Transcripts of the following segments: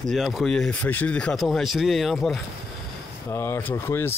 जी आपको ये फिशरी दिखाता हूँ। हैचरी है यहाँ पर टर्कोइज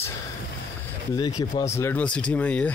लेक के पास लेडविल सिटी में। ये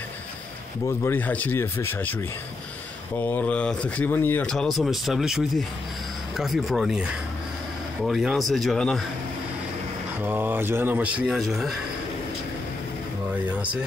बहुत बड़ी हैचरी है, फ़िश हैचरी, और तकरीबन ये 1800 में इस्टेब्लिश हुई थी, काफ़ी पुरानी है। और यहाँ से जो है ना मछलियाँ जो हैं यहाँ से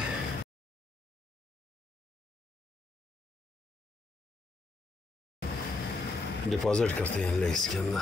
डिपॉजिट करते हैं लेक्स के अंदर।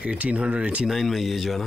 ' 1889 में ये जो है ना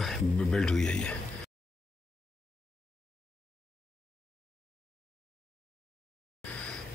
बिल्ड हुई है ये।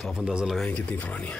तो आप अंदाज़ा लगाएं कितनी पुरानी है।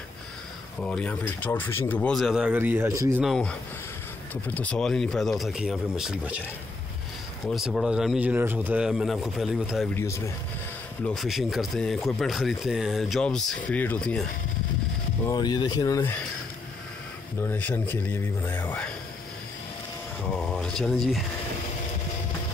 और यहाँ पे ट्राउट फिशिंग तो बहुत ज़्यादा है। अगर ये हैचरीज ना हो तो फिर तो सवाल ही नहीं पैदा होता कि यहाँ पे मछली बचे। और इससे बड़ा रेवेन्यू जनरेट होता है। मैंने आपको पहले ही बताया वीडियोस में, लोग फ़िशिंग करते हैं, इक्विपमेंट ख़रीदते हैं, जॉब्स क्रिएट होती हैं। और ये देखिए इन्होंने डोनेशन के लिए भी बनाया हुआ है। और चलें जी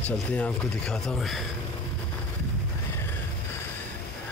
चलते हैं, आपको दिखाता हूँ।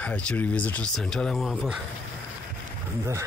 हैचरी विजिटर सेंटर है वहाँ पर अंदर।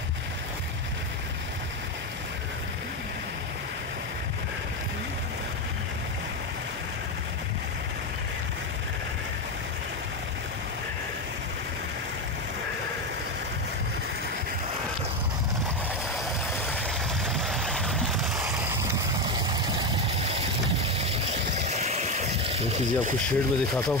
एक चीज़ आपको शेड में दिखाता हूँ।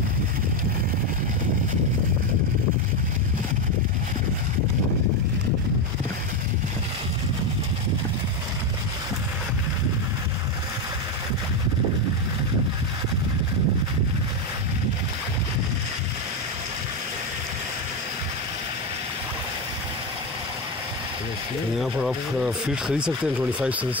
यहाँ पर आप फीड खरीद सकते हैं 25 सेंट्स।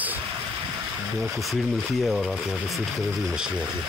यहाँ आपको फीड मिलती है और आप यहाँ पे फीड करें तो ये मछली आती है।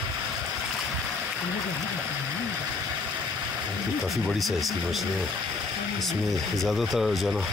काफ़ी बड़ी साइज़ की मछली है। इसमें ज़्यादातर जो है ना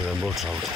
रेनबो ट्राउट है।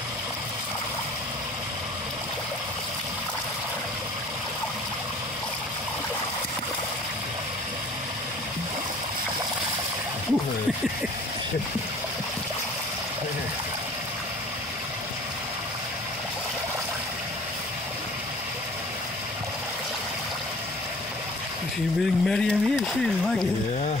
She's being Miriam here, she didn't like it. Yeah,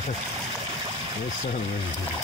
that's so amazing.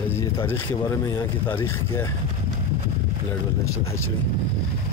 अच्छा जी, ये तारीख़ के बारे में, यहाँ की तारीख़ क्या है? Leadville national hatchery,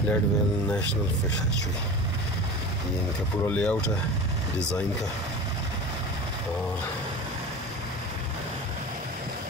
Leadville national fish hatchery, ये इनका पूरा लेआउट है डिज़ाइन का।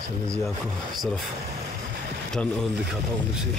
चलिए जी, आपको सिर्फ टन और दिखाता हूँ उधर से।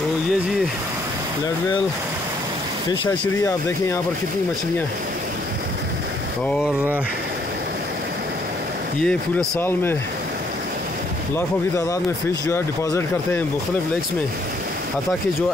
तो ये जी लीडविल फिश हैचरी, आप देखें यहाँ पर कितनी मछलियाँ हैं। और ये पूरे साल में लाखों की तादाद में फ़िश जो है डिपॉज़िट करते हैं मुख्तलिफ लेक्स में। हत्ता कि जो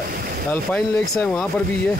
अल्पाइन लेक्स हैं वहाँ पर भी ये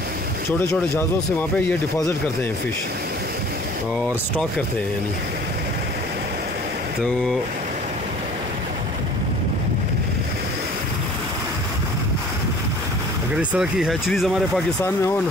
छोटे छोटे जहाज़ों से वहाँ पे ये डिपॉज़िट करते हैं फ़िश और स्टॉक करते हैं यानी। तो अगर इस तरह की हैचरीज़ हमारे पाकिस्तान में हो ना,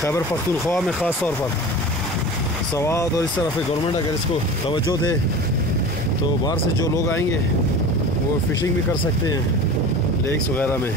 खैबर पख्तूनख्वा में ख़ास तौर पर सवात और इस तरह से गवर्नमेंट अगर इसको तवज्जो दे तो बाहर से जो लोग आएंगे वो फ़िशिंग भी कर सकते हैं लेक्स वगैरह में।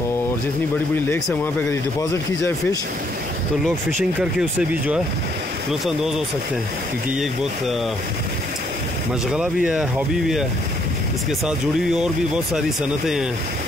और जितनी बड़ी बड़ी लेक्स हैं वहाँ पे अगर डिपॉज़िट की जाए फ़िश तो लोग फ़िशिंग करके उससे भी जो है लुत्फ़अंदोज़ हो सकते हैं, क्योंकि ये एक बहुत मशगला भी है, हॉबी भी है। इसके साथ जुड़ी हुई और भी बहुत सारी सनतें हैं,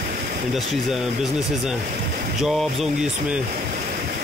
इंडस्ट्रीज़ हैं, बिजनेसेस हैं, जॉब्स होंगी इसमें।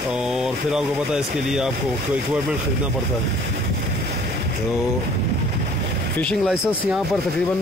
और फिर आपको पता है इसके लिए आपको इक्विपमेंट ख़रीदना पड़ता है। तो फ़िशिंग लाइसेंस यहाँ पर तकरीबन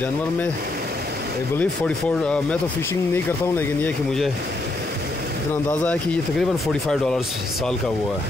जानवर में आई बिलीव 44, मैं तो फ़िशिंग नहीं करता हूँ, लेकिन ये कि मुझे इतना अंदाज़ा है कि ये तकरीबन $45 साल का हुआ है।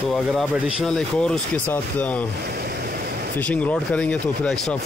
तो अगर आप एडिशनल एक और उसके साथ फ़िशिंग रॉड करेंगे तो फिर एक्स्ट्रा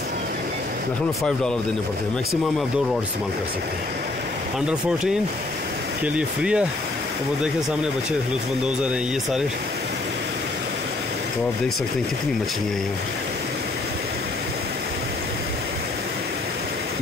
$5 देने पड़ते हैं। मैक्सिमम आप 2 रॉड इस्तेमाल कर सकते हैं। अंडर 14 के लिए फ्री है। तो वो देखें सामने बच्चे लुत्फ़अंदोज़ हैं ये सारे। तो आप देख सकते हैं कितनी मछलियाँ हैं यहाँ पर।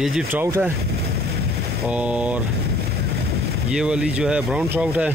ये जी ट्राउट है और ये वाली जो है ब्राउन ट्राउट है।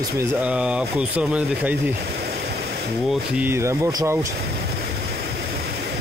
इसमें आपको उस तरह मैंने दिखाई थी वो थी रेम्बो ट्राउट।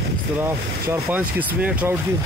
इस तरह 4-5 किस्में हैं ट्राउट की।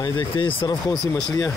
आइए देखते हैं इस तरफ कौन सी मछलियाँ।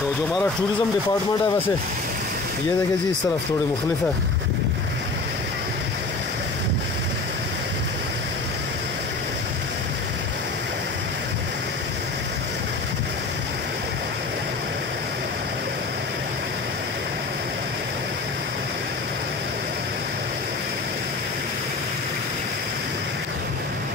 तो जो हमारा टूरिज़म डिपार्टमेंट है, वैसे ये देखें जी इस तरफ थोड़े मुख्तलिफ है।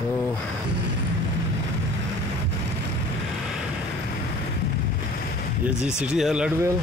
तो ये जी सिटी है लीडविल।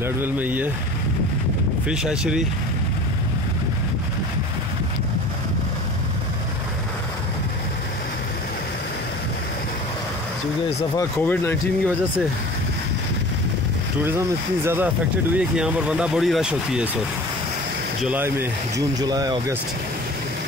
लीडविल में ये फिश हैचरी। क्योंकि इस दफ़ा कोविड-19 की वजह से टूरिज़म इतनी ज़्यादा अफेक्टेड हुई है कि यहाँ पर बंदा बड़ी रश होती है इस वक्त जुलाई में, जून जुलाई अगस्त,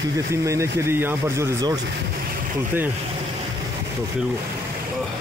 क्योंकि 3 महीने के लिए यहाँ पर जो रिजॉर्ट खुलते हैं तो फिर वो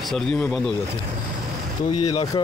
सर्दियों में बंद हो जाते हैं। तो ये इलाका